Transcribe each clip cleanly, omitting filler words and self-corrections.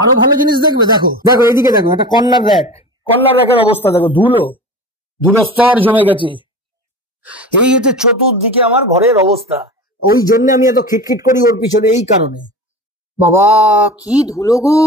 আরো ভালো জিনিস দেখবে, দেখো দেখো এইদিকে দেখো, একটা কর্নার র্যাক, কর্নার র্যাকের অবস্থা দেখো, ধুলো ধুলো স্তর জমে গেছে। এই হচ্ছে চতুর্দিকে আমার ঘরের অবস্থা। ওই জন্য আমি এত খিটখিট করি ওর পিছনে, এই কারণে। বাবা কি ধুলো গো,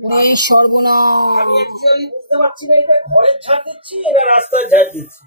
ওরে সর্বনাশ। আমি অ্যাকচুয়ালি বুঝতে পারছি না এটা ঘরের ঝাড় দিচ্ছি না রাস্তায় ঝাড় দিচ্ছি।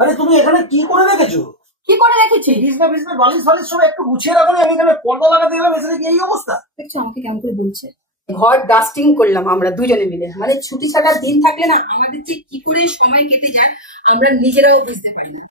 আরে তুমি এখানে কি করে রেখেছো? কি করে রেখেছি? বিছনা বিছনা বালিশ ফালিশ সব একটু গুছিয়ে রাখো না। আমি এখানে পর্দা লাগাতে গেলাম, এসে দেখি এই অবস্থা। দেখছো আমাকে কেমন করে বলছে। ঘর ডাস্টিং করলাম আমরা দুজনে মিলে, মানে ছুটি ছাড়া দিন থাকলে না আমাদের যে কি করে সময় কেটে যায় আমরা নিজেরাও বুঝতে পারি না।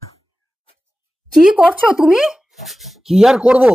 কি করছো তুমি? কি আর করবো,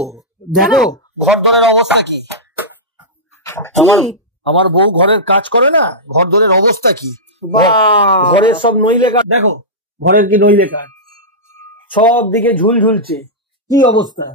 দেখো ঘর দরের অবস্থা কি। আমার আমার বউ ঘরের কাজ করে না, ঘর দরের অবস্থা কি। ঘরের সব নইলে কাঠ, দেখো ঘরের কি নইলে কাঠ, সব দিকে ঝুল ঝুলছে, কি অবস্থা।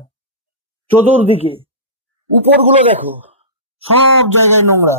চতুর্দিকে উপরগুলো দেখো, সব জায়গায় নোংরা।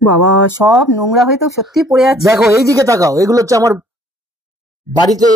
বাবা সব নোংরা হয়ে তো সত্যি পড়ে আছে। দেখো এইদিকে তাকাও, এগুলো হচ্ছে আমার বাড়িতে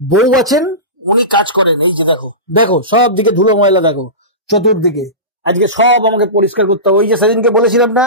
বউ আছেন, উনি কাজ করেন। এই যে দেখো দেখো সব দিকে ধুলো ময়লা, দেখো চতুর্দিকে। আজকে সব আমাকে পরিষ্কার করতে হবে। ওই যে সেদিনকে বলেছিলাম না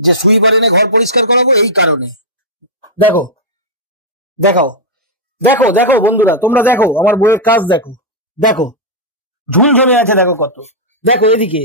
যে সুইপার এনে ঘর পরিষ্কার করাবো, এই কারণে। দেখো দেখাও, দেখো দেখো বন্ধুরা, তোমরা দেখো আমার বউয়ের কাজ, দেখো দেখো ঝুল জমে আছে, দেখো কত। দেখো এদিকে,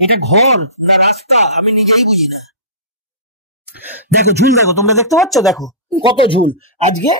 এটা ঘর না রাস্তা আমি নিজেই বুঝি না। দেখো ঝুল, দেখো তোমরা দেখতে পাচ্ছ, দেখো কত ঝুল। আজকে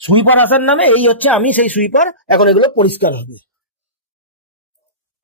সুইপার আসার নামে এই হচ্ছে আমি সেই সুইপার, এখন এগুলো পরিষ্কার হবে।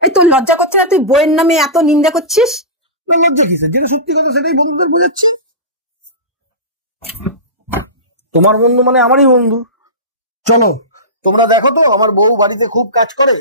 এই তোর লজ্জা করছে না? তুই বইয়ের নামে এত নিন্দা করছিস। লজ্জা কিসের? যেটা সত্যি কথা সেটাই বন্ধুদের বোঝাচ্ছি। তোমার বন্ধু মানে আমারই বন্ধু। চলো তোমরা দেখো তো, আমার বউ বাড়িতে খুব কাজ করে,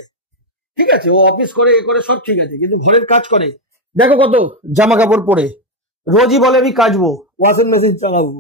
ঠিক আছে, ও অফিস করে এ করে সব ঠিক আছে, কিন্তু ঘরের কাজ করে। দেখো কত জামা কাপড় পরে, রোজই বলে আমি কাচবো, ওয়াশিং মেশিন চালাবো।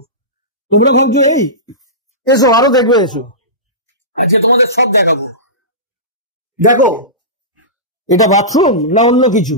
তোমরা ভাবছো এই, এসো আরো দেখবে, এসো আজকে তোমাদের সব দেখাবো। দেখো এটা বাথরুম না অন্য কিছু,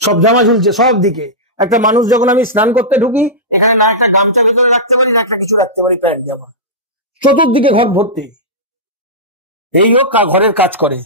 সব জামা ঝুলছে সব দিকে। একটা মানুষ যখন আমি স্নান করতে ঢুকি, এখানে না একটা গামছা ভেতরে রাখতে পারি, না একটা কিছু রাখতে পারি, প্যান্ট জামা, চতুর্দিকে ঘর ভর্তি। এই লোক ঘরের কাজ করে।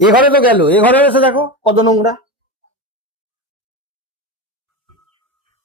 এ ঘরে তো গেল, এ ঘরে এসে দেখো কত নোংরা।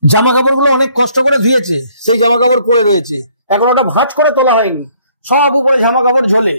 জামা কাপড় গুলো অনেক কষ্ট করে ধুয়েছে, সেই জামা কাপড় পরে রয়েছে, এখন ওটা ভাঁজ করে তোলা হয়নি, সব উপরে জামা কাপড় ঝোলে।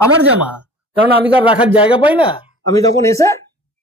আমার জামা, কারণ আমি তো আর রাখার জায়গা পাই না, আমি তখন এসে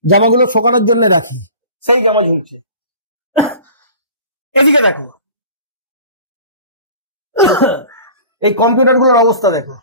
জামাগুলো শুকানোর জন্য রাখি, সেই জামা ঝুলছে। এদিকে দেখো, এই কম্পিউটার গুলোর অবস্থা দেখো,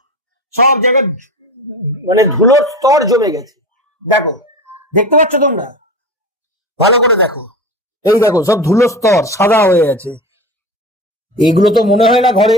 সব জায়গায় মানে ধুলোর স্তর জমে গেছে। দেখো দেখতে পাচ্ছ তোমরা, ভালো করে দেখো, এই দেখো সব ধুলো স্তর সাদা হয়ে আছে। এগুলো তো মনে হয় না ঘরে,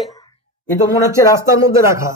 এ তো মনে হচ্ছে রাস্তার মধ্যে রাখা।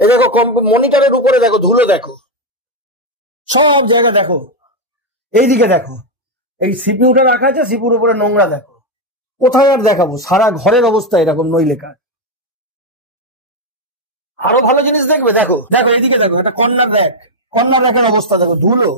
এই দেখো মনিটরের উপরে দেখো ধুলো, দেখো সব জায়গা দেখো। এইদিকে দেখো, এই সিপিউটা রাখা আছে, সিপিউর উপরে নোংরা, দেখো কোথায় আর দেখাবো, সারা ঘরের অবস্থা এরকম নইলে কাজ। আরো ভালো জিনিস দেখবে, দেখো দেখো এইদিকে দেখো, একটা কর্নার র্যাক, কর্নার র্যাকের অবস্থা দেখো, ধুলো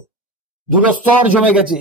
ধুলো স্তর জমে গেছে।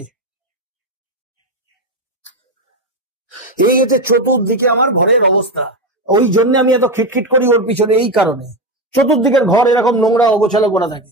এই হচ্ছে চতুর্দিকে আমার ঘরের অবস্থা। ওই জন্য আমি এত খিটখিট করি ওর পিছনে, এই কারণে। চতুর্দিকের ঘর এরকম নোংরা অগোছালো করা থাকে,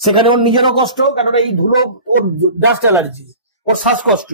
সেখানে ওর নিজেরও কষ্ট, কারণ এই ধুলো ওর ডাস্ট অ্যালার্জি, ওর শ্বাসকষ্ট,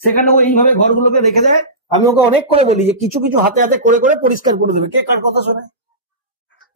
সেখানে ও এইভাবে ঘরগুলোকে রেখে দেয়। আমি ওকে অনেক করে বলি যে কিছু কিছু হাতে হাতে করে করে পরিষ্কার করে দেবে, কে কার কথা শোনে।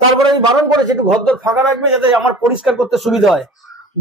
তারপরে আমি বারণ করেছি একটু ঘর দর ফাঁকা রাখবে যাতে আমার পরিষ্কার করতে সুবিধা হয়।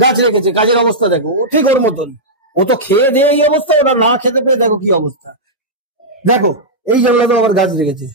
গাছ রেখেছে, কাজের অবস্থা দেখো, ও ঠিক ওর মতন। ও তো খেয়ে দিয়ে এই অবস্থা, ওটা না খেতে পেয়ে দেখো কি অবস্থা। দেখো এই জঙ্গলে তো আবার গাছ রেখেছে,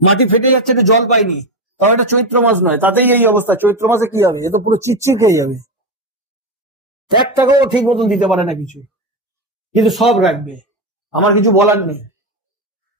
মাটি ফেটে যাচ্ছে, একটু জল পাইনি, তাও এটা চৈত্র মাস নয়, তাতেই এই অবস্থা। চৈত্র মাসে কি হবে, এ তো পুরো চিটচিট খেয়ে যাবে। এক টাকাও ঠিক মতন দিতে পারে না কিছু, কিন্তু সব রাখবে, আমার কিছু বলার নেই।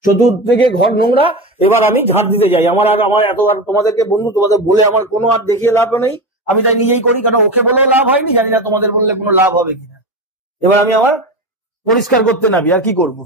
চতুর্দিকে ঘর নোংরা, এবার আমি ঝাড় দিতে যাই। আমার এত আর তোমাদেরকে বন্ধু, তোমাদের বলে আমার কোনো আর দেখিয়ে লাভ নেই, আমি তাই নিজেই করি, কারণ ওকে বলেও লাভ হয়নি, জানি না তোমাদের বললে কোনো লাভ হবে কিনা। এবার আমি আমার পরিষ্কার করতে নামি, আর কি করব।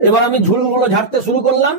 এবার আমি ঝুলগুলো ঝাড়তে শুরু করলাম,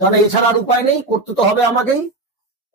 কারণ এছাড়া আর উপায় নেই, করতে তো হবে আমাকেই।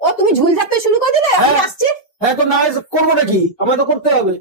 ও তুমি ঝুল ঝাড়তে শুরু করে দিলে? আমি আসছি। হ্যাঁ, তো না করবো নাকি, আমায় তো করতে হবে,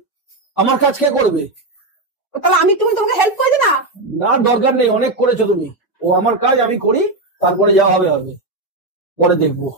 আমার কাজ কে করবে? তাহলে আমি তুমি তোমাকে হেল্প করে দিই না? না, দরকার নেই, অনেক করেছো তুমি। ও আমার কাজ আমি করি, তারপরে যা হবে হবে, পরে দেখবো।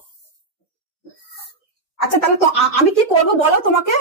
আচ্ছা তাহলে তো আমি কি করবো বলো তোমাকে?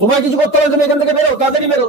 তোমায় কিছু করতে হবে, তুমি এখান থেকে বেরো, তাড়াতাড়ি বেরো।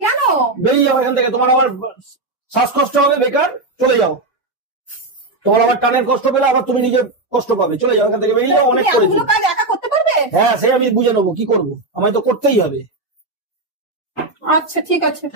কেন? বেরিয়ে যাও এখান থেকে, তোমার আবার শ্বাসকষ্ট হবে, বেকার, চলে যাও। তোমার আবার টানের কষ্ট পেলে আবার তুমি নিজে কষ্ট পাবে, চলে যাও এখান থেকে, বেরিয়ে যাও, অনেক করেছো। কাজ একা করতে পারবে? হ্যাঁ, সে আমি বুঝে নেবো, কি করবো, আমায় তো করতেই হবে। আচ্ছা ঠিক আছে।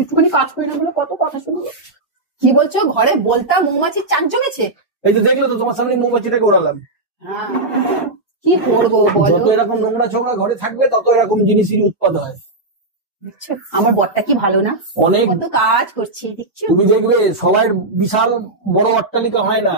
একটুখানি কাজ করি না বলে কত কথা শুনবো। কি বলছো? ঘরে বলতা মৌমাছির চাক জমেছে? এই তো দেখলে তো, তোমার সামনে মৌমাছিটাকে ওড়ালাম। হ্যাঁ, কি করবো বলো? যত এরকম নোংরা ছোংরা ঘরে থাকবে, তত এরকম জিনিসেরই উৎপাদ হয়। দেখছো আমার বরটা কি ভালো না, অনেক কত কাজ করছে দেখছো। তুমি দেখবে সবাই বিশাল বড় অট্টালিকা হয় না,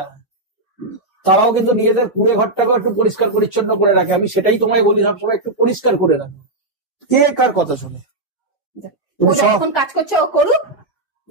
তারাও কিন্তু নিজেদের কুড়ে ঘরটাকেও একটু পরিষ্কার পরিচ্ছন্ন করে রাখে। আমি সেটাই তোমায় বলি, সবসময় একটু পরিষ্কার করে রাখো। কে কার কথা শুনে? ও যখন কাজ করছে ও করুক,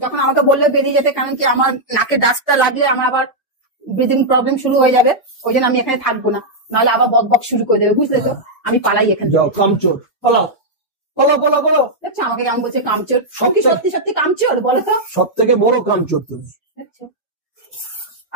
যখন আমাকে বললে বেরিয়ে যেতে, কারণ কি আমার নাকে ডাস্টটা লাগলে আমার আবার ব্রিদিং প্রবলেম শুরু হয়ে যাবে, ওই জন্য আমি এখানে থাকবো না, নাহলে আবার বকবক শুরু করে দেবে, বুঝলে তো? আমি পালাই এখানে। যাও, কামচোর, পালাও পালাও পালাও পালাও। দেখছো আমাকে কেমন বলছে কামচোর? সত্যি সত্যি কামচোর বলো তো? সব থেকে বড় কামচোর তুমি। দেখছো,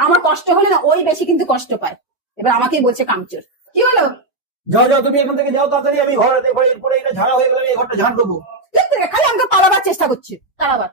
আমার কষ্ট হলে না ওই বেশি কিন্তু কষ্ট পায়, এবার আমাকেই বলছে কামচোর। কি হলো? যাও যাও, তুমি এখান থেকে যাও তাড়াতাড়ি, আমি ঘরে দেখবো, এরপরে এটা ঝাড়া হয়ে গেলে এই ঘরটা ঝাড় দেবো। খালি আমাকে পালাবার চেষ্টা করছে, পালাবার।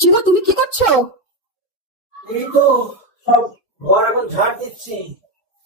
চিনো তুমি কি করছো? এই তো সব ঘর এখন ঝাড় দিচ্ছি।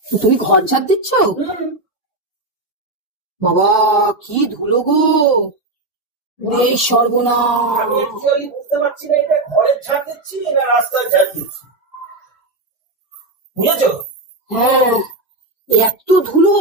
তুমি ঘর ঝাড় দিচ্ছ? বাবা কি ধুলো গো, এই সর্বনাশ। আমি অ্যাকচুয়ালি বুঝতে পারছি না, এটা ঘরের ঝাড় দিচ্ছি না রাস্তার ঝাড় দিচ্ছি, বুঝেছো? হ্যাঁ, এত ধুলো,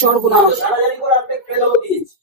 সর্বনাশ। ঝাড়াঝাড়ি করে আপনি ফেলেও দিয়েছি।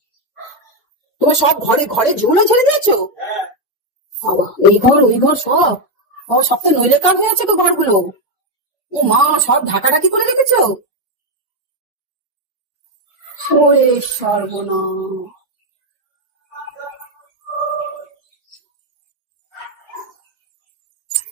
তোমার সব ঘরে ঘরে ঝুলো ছেড়ে দিয়েছো? হ্যাঁ, বাবা, এই ঘর ওই ঘর সব, সব তো নইলে কার হয়ে আছে তো ঘরগুলো। ও মা, সব ঢাকাঢাকি করে রেখেছো? ওরে সর্বনাশ।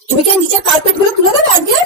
তুমি কি নিচের কার্পেট গুলো তুলে দেবে আজকে?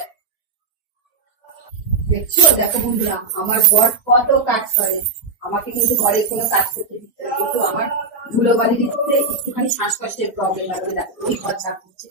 দেখছো, দেখো বন্ধুরা, আমার বর কত কাজ করে, আমাকে কিন্তু ঘরে কোনো কাজ করতে দিচ্ছে না, কিন্তু আমার ধুলো বালি দিতে একটুখানি শ্বাসকষ্টের প্রবলেম লাগবে। দেখো ওই ঘর ঝাড় দিচ্ছে,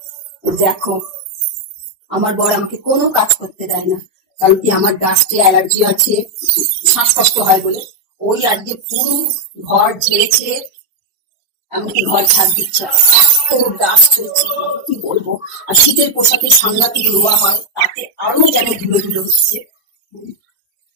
দেখো আমার বর আমাকে কোনো কাজ করতে দেয় না, কারণ কি আমার ডাস্টে অ্যালার্জি আছে, শ্বাসকষ্ট হয় বলে। ওই আজকে পুরো ঘর ঝেড়েছে, এমনকি ঘর ঝাড় দিচ্ছে, এত ডাস্ট হয়েছে কি বলবো। আর শীতের পোশাকে সাংঘাতিক রোয়া হয়, তাতে আরো যেন ধুলো ধুলো হচ্ছে।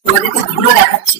তোমাদেরকে ধুলো দেখাচ্ছি,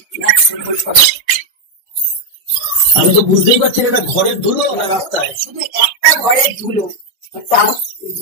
আমি তো বুঝতেই পারছি এটা ঘরের ধুলো না রাস্তায়। শুধু একটা ঘরের ধুলো,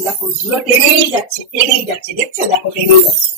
দেখো ধুলো টেনেই যাচ্ছে টেনেই যাচ্ছে, দেখছো দেখো টেনেই যাচ্ছে।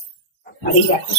আর এই দেখো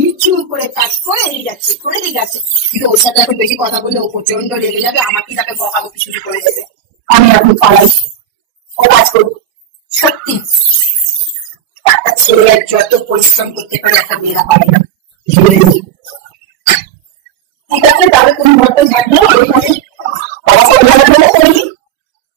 নিচু করে কাজ করেই যাচ্ছে করেই যাচ্ছে, কিন্তু ওর সাথে এখন বেশি কথা বললে ও প্রচন্ড রেগে যাবে, আমাকে তাকে বকাবকি শুরু করে দেবে। আমি এখন পালাই, ও কাজ করবো। সত্যি একটা ছেলে যত পরিশ্রম করতে পারে একটা মেয়েরা পারে না। ঠিক আছে, তাহলে তুমি ঘরটা ঝাড় দাও,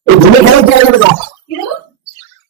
ধুলো ঘরের জায়গাটা দাও,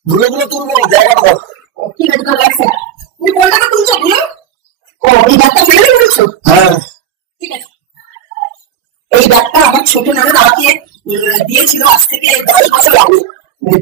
ধুলো গুলো তুলবো, জায়গাটা দাও। ঠিক আছে, ভালো লাগছে। তুমি কোন টাকা তুলছো ধুলো? ও এই ব্যাগটা ফেলে দিয়েছো? হ্যাঁ, ঠিক আছে। এই ব্যাগটা আমার ছোট নানা আমাকে দিয়েছিল আজ থেকে 10 বছর আগে,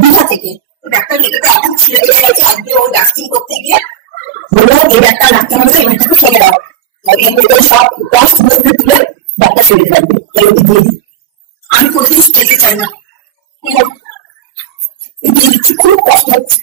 দীঘা থেকে। ব্যাগটা ভেতরে এখন ছিঁড়ে ফেলে গেছে, আজকে ও ডাস্টিং করতে গিয়ে বললো এই ব্যাগটা রাখতে হবে, এই ব্যাগটাকে ফেলে দাও, সব ডাস্ট তুলে ব্যাগটা ফেলে রাখবে, দিয়ে দিই। আমি কোনোদিন খেতে চাই না, দিয়ে দিচ্ছি, খুব কষ্ট হচ্ছে।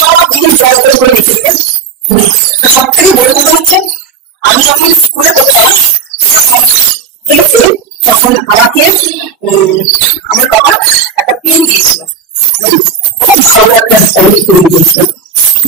সব জিনিস জল করে রেখে দেবেন। সব থেকে বড় কথা হচ্ছে, আমি যখন স্কুলে পড়তাম তখন আমাকে আমার বাবা একটা পেন দিয়েছিল, খুব ভালো একটা পেন দিয়েছিল,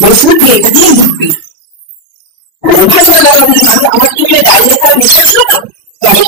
বলছিল তুই এটা দিয়ে লিখবি। আমার টিভিতে ডায়রি লেখার নেশা ছিল না,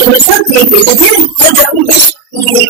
বলেছিলাম তুই এই পেনটা দিয়ে লিখতে, যখন বেশ মনে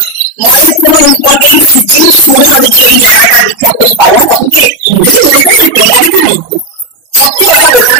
কোনো ইম্পর্টেন্ট জিনিস মনে হবে যে এই জায়গাটা লিখতে বেশ পারলাম, তখন কি সত্যি কথা বলতে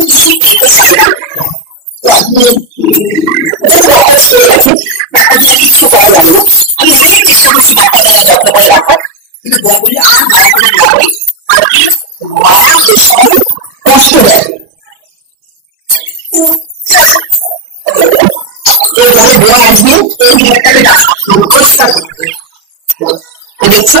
দেখছো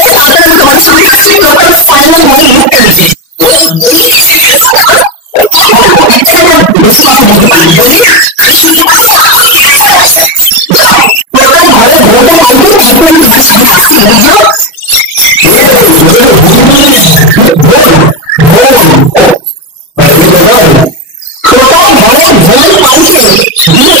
ভোল পাইছে দিয়ে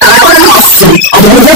তারপরে আসছে আর বুঝে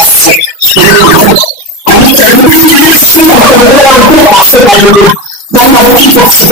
আসছে আমি আসতে পারবো না কি করছি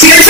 Here's